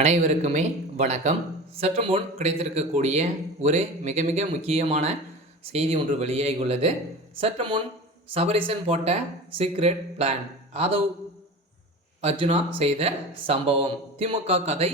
அனைவருக்குமே வணக்கம். சற்று முன் கிடைத்திருக்கக்கூடிய ஒரு மிக மிக முக்கியமான செய்தி ஒன்று வெளியாகியுள்ளது. சற்று முன் சபரிசன் போட்ட சீக்ரெட் பிளான், ஆதவ் அர்ஜுனா செய்த சம்பவம், திமுக கதை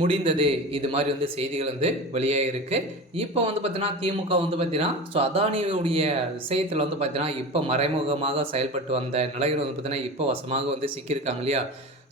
முடிந்தது, இது மாதிரி செய்திகள் வெளியாகிருக்கு. இப்போ பார்த்தீங்கன்னா திமுக பார்த்தீங்கன்னா அதானியுடைய விஷயத்தில் பார்த்தீங்கன்னா இப்போ மறைமுகமாக செயல்பட்டு வந்த நிலையில் பார்த்தீங்கன்னா இப்போ வசமாக சிக்கியிருக்காங்க இல்லையா.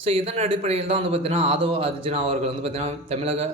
ஸோ இதன் அடிப்படையில் தான் பார்த்தீங்கன்னா ஆதவ் அர்ஜுனா அவர்கள் பார்த்தீங்கன்னா தமிழக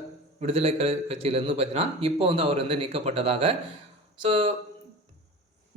விடுதலை கட்சியிலேருந்து பார்த்தீங்கன்னா இப்போ அவர் நீக்கப்பட்டதாக ஸோ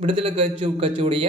விடுதலை கட்சியுடைய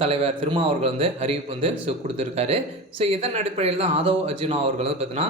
தலைவர் திருமா அவர்கள் அறிவிப்பு கொடுத்துருக்காரு. ஸோ இதன் அடிப்படையில் தான் ஆதவ் அர்ஜுனா அவர்கள் பார்த்தீங்கன்னா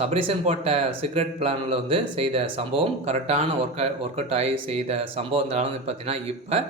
சபரிசன் போட்ட சீக்ரெட் பிளானில் செய்த சம்பவம் கரெக்டான ஒர்க் அவுட் ஆகி செய்த சம்பவத்தாலும் பார்த்தீங்கன்னா இப்போ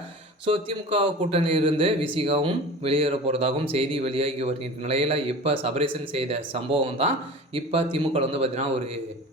திமுக கூட்டணியிலிருந்து விசிகாவும் வெளியேற போகிறதாகவும் செய்தி வெளியாகி வருகின்ற நிலையில் இப்போ சபரிசன் செய்த சம்பவம் தான் இப்போ திமுக பார்த்தீங்கன்னா ஒரு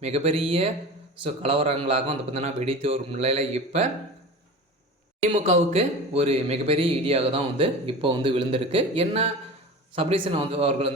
மிகப்பெரிய கலவரங்களாக பார்த்தீங்கன்னா வெடித்து வரும் நிலையில் இப்போ திமுகவுக்கு ஒரு மிகப்பெரிய இடியாக தான் இப்போ விழுந்திருக்கு. என்ன சபரிசன் அவர்கள்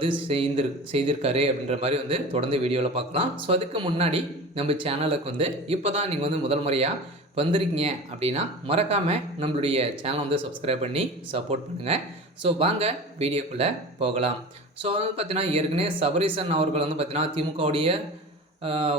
செய்திருக்காரு அப்படின்ற மாதிரி தொடர்ந்து வீடியோவில் பார்க்கலாம். ஸோ அதுக்கு முன்னாடி நம்ம சேனலுக்கு இப்போ தான் நீங்கள் முதல் முறையாக வந்திருக்கீங்க அப்படின்னா மறக்காமல் நம்மளுடைய சேனலை சப்ஸ்கிரைப் பண்ணி சப்போர்ட் பண்ணுங்கள். ஸோ வாங்க வீடியோக்குள்ளே போகலாம். ஸோ பார்த்தீங்கன்னா ஏற்கனவே சபரிசன் அவர்கள் பார்த்தீங்கன்னா திமுகவுடைய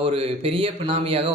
ஒரு பெரிய பினாமியாக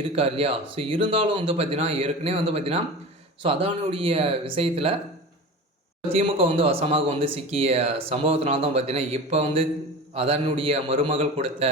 இருக்கார் இல்லையா. ஸோ இருந்தாலும் பார்த்தீங்கன்னா ஏற்கனவே பார்த்தீங்கன்னா அதானுடைய விஷயத்தில் திமுக வசமாக சிக்கிய சம்பவத்தினால தான் பார்த்தீங்கன்னா இப்போ அதானுடைய மருமகள் கொடுத்த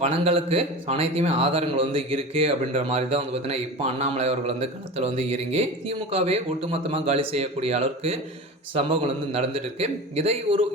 பணங்களுக்கு அனைத்தையுமே ஆதாரங்கள் இருக்குது அப்படின்ற மாதிரி தான் பார்த்தீங்கன்னா இப்போ அண்ணாமலை அவர்கள் களத்தில் இறங்கி திமுகவே ஒட்டுமொத்தமாக காலி செய்யக்கூடிய அளவுக்கு சம்பவங்கள் நடந்துட்டு இருக்கு.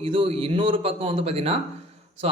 இது இன்னொரு பக்கம் பார்த்தீங்கன்னா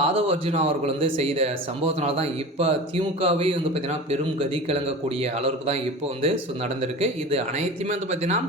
ஆதவ் அர்ஜுனா அவர்கள் செய்த சம்பவத்தினால தான் இப்போ திமுகவே பார்த்தீங்கன்னா பெரும் கதி கலங்கக்கூடிய அளவுக்கு தான் இப்போ நடந்திருக்கு. இது அனைத்தையுமே பார்த்தீங்கன்னா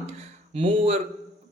மூவர்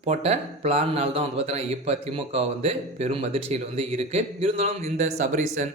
போட்ட பிளான்னால் தான் பார்த்தீங்கன்னா இப்போ திமுக பெரும் அதிர்ச்சியில் இருக்குது. இருந்தாலும் இந்த சபரிசன்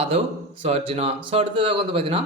ஆதவ் அர்ஜுனா அடுத்ததாக பார்த்தீங்கன்னா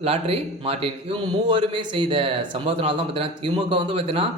லாட்ரி மார்டின் இவங்க மூவருமே செய்த சம்பவத்தினால தான் பார்த்தீங்கன்னா திமுக பார்த்தீங்கன்னா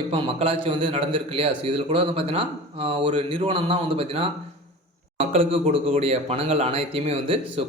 இப்போ மக்களாட்சி நடந்திருக்கு இல்லையா. இதில் கூட பார்த்தீங்கன்னா ஒரு நிறுவனம் தான் பார்த்தீங்கன்னா மக்களுக்கு கொடுக்கக்கூடிய பணங்கள் அனைத்தையுமே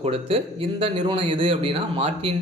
கொடுத்து, இந்த நிறுவனம் எது அப்படின்னா மார்டின்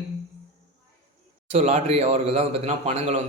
லாட்ரி அவர்கள் தான் பார்த்தீங்கன்னா பணங்கள்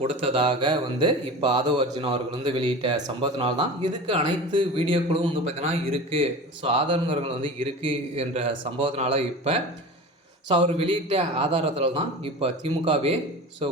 கொடுத்ததாக இப்போ ஆதவ் அர்ஜுனா அவர்கள் வெளியிட்ட சம்பவத்தினால தான் இதுக்கு அனைத்து வீடியோக்களும் பார்த்தீங்கன்னா இருக்குது. ஆதாரங்கள் இருக்குது என்ற சம்பவத்தினால இப்போ அவர் வெளியிட்ட ஆதாரத்தில் தான் இப்போ திமுகவே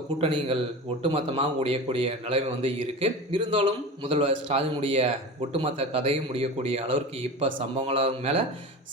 கூட்டணிகள் ஒட்டுமொத்தமாக முடியக்கூடிய நிலைமை இருக்குது. இருந்தாலும் முதல்வர் ஸ்டாலினுடைய ஒட்டுமொத்த கதையும் முடியக்கூடிய அளவிற்கு இப்போ சம்பவங்கள் மேலே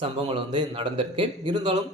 சம்பவங்கள் நடந்திருக்கு. இருந்தாலும்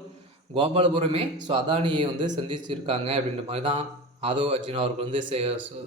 கோபாலபுரமே அதானியை சந்திச்சிருக்காங்க அப்படின்ற மாதிரி தான் ஆதவ் அர்ஜுனா அவர்கள்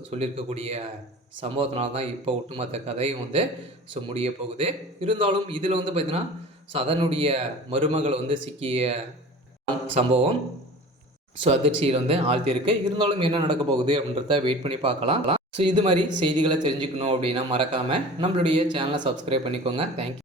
சொல்லியிருக்கக்கூடிய சம்பவத்தினால தான் இப்போ ஒட்டுமொத்த கதையும் முடிய போகுது. இருந்தாலும் இதில் பார்த்தீங்கன்னா அதானுடைய மருமகள் சிக்கிய சம்பவம் அதிர்ச்சியில் ஆழ்த்தியிருக்கு. இருந்தாலும் என்ன நடக்க போகுது அப்படின்றத வெயிட் பண்ணி பார்க்கலாம். இது மாதிரி செய்திகளை தெரிஞ்சுக்கணும் அப்படின்னா மறக்காமல் நம்மளுடைய சேனலை சப்ஸ்கிரைப் பண்ணிக்கோங்க. தேங்க்யூ.